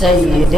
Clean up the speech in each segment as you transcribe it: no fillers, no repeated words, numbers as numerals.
سید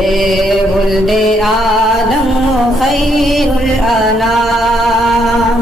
ولد آدم خیر الانام،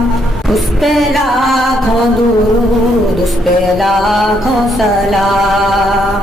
اس پہ لاکھوں درود، اس پہ لاکھوں سلام۔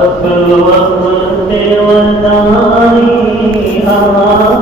اب وقت وداعی آ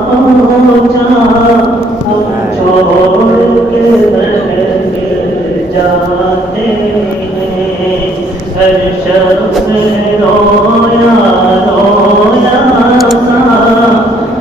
پہنچا، ہم چھوڑ کے منزل جاتے ہیں، ہر شخص رویا رویا سا،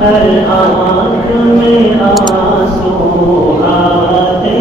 ہر آنکھ میں آنسو آتے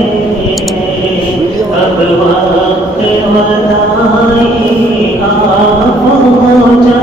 ہیں۔ اب وقت وداعی آ پہنچا،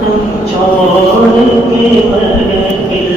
ہم چھوڑ کے منزل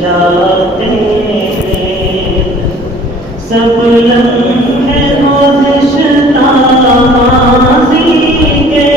جاتے ہیں، سب لمحے گزشتہ ماضی کے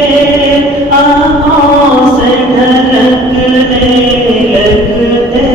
آنکھوں سے ڈھلکنے لگتے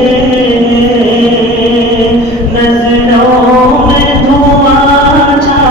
ہیں، نظروں میں دھواں چھا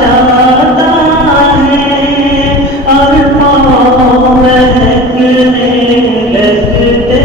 جاتا ہے اور پاؤں بہکنے لگتے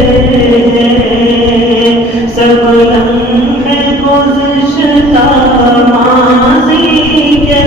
ہیں، سب لمحے گزشتہ ماضی کے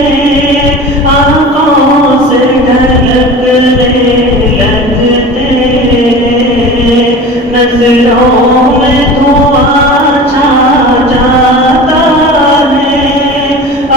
آنکھوں سے ڈھلکنے لگتے ہیں، نظروں میں دھواں چھا جاتا ہے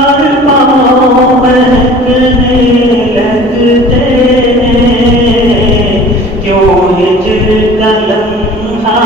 اور پاؤں بہکنے لگتے ہیں۔ کیوں ہجر کا لمحہ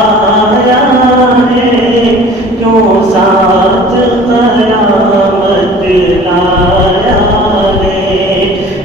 آیا ہے، کیوں ساتھ قیامت لایا ہے،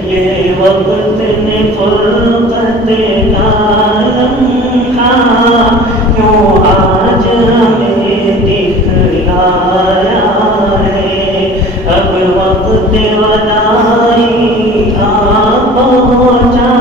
یہ وقت نے فرقت کا لمحہ کیوں آج ہمیں دکھلایا ہے۔ اب وقت وداعی آ پہنچا،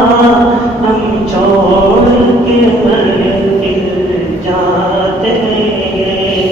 ہم چھوڑ کے منزل جاتے ہیں،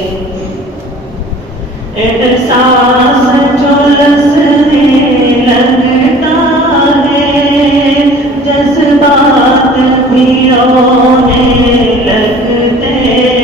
احساس جھلسنے لگتا ہے، جذبات بھی رونے لگتے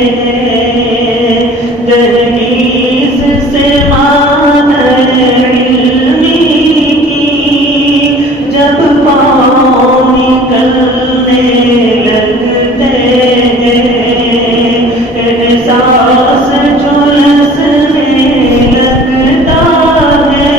ہیں، دہلیز سے مادر علمی کی جب پاؤں نکلنے لگتے ہیں، احساس جھلسنے لگتا ہے،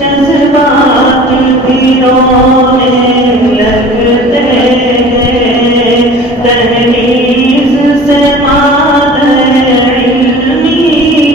جذبات بھی رونے لگتے ہیں، دہلیز سے مادر علمی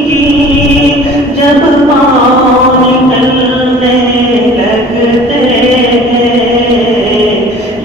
کی جب پاؤں نکلنے لگتے ہیں،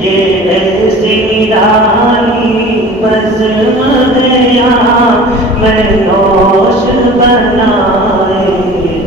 یہ ایسی نرالی بزم گیا میں نوش بنائے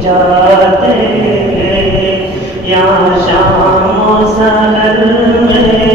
جاتے ہیں، یا شام و سحر میں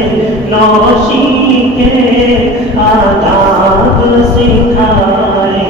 نوشی کے آداب سکھائے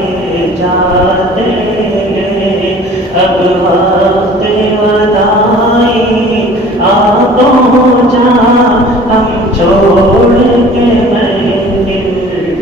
جاتے ہیں۔ اب وقت وداعی آ پہنچا، ہم چھوڑ کے منزل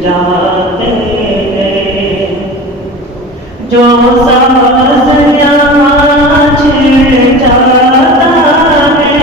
جاتے ہیں، جو ساز یہاں چھڑ جاتا ہے،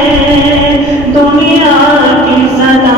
دنیا کی صدا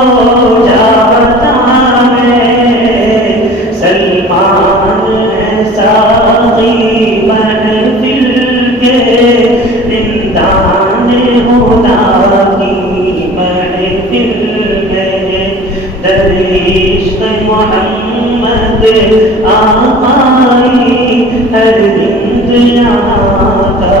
آئی ہر دن یہاں کا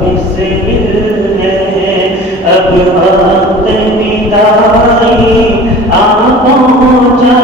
بسمل ہے اب وقت بدائی آ پہنچا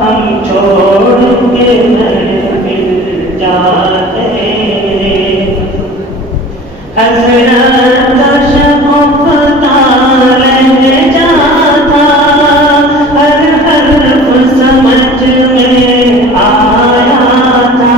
ہم چھوڑ کے محفل جاتے حضرت کا شگفتہ رہ جاتا ہر حرف سمجھ میں آیا تھا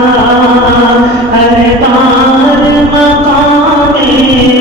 ہر بار مقام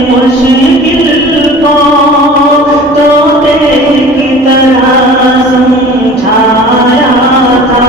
مشکل کو طوطے کی طرح سمجھایا تھا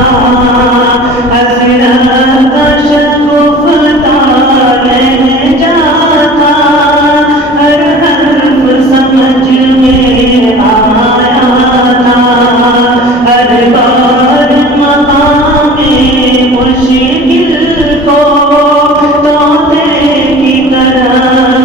حضرت کا شگفتہ رہ جاتا ہر حرف سمجھ میں آیا تھا ہر بار مقام مشکل کو طوطے کی طرح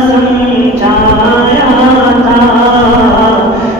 سمجھایا تھا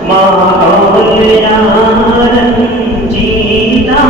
ماحول یہاں رنجیدہ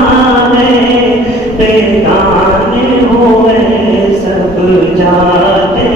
ہے بیگانے ہوئے سب جاتے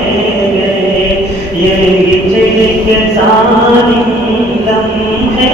گئے یہ ہجر کے ظالم لمحے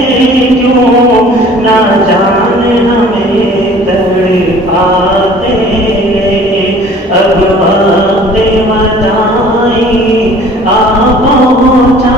کیوں نہ جانے ہمیں تڑپاتے گئے اب وقت وداعی آ پہنچا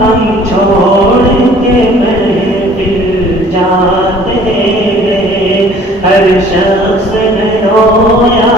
ہم چھوڑ کے محفل جاتے گئے ہر شخص نے رویا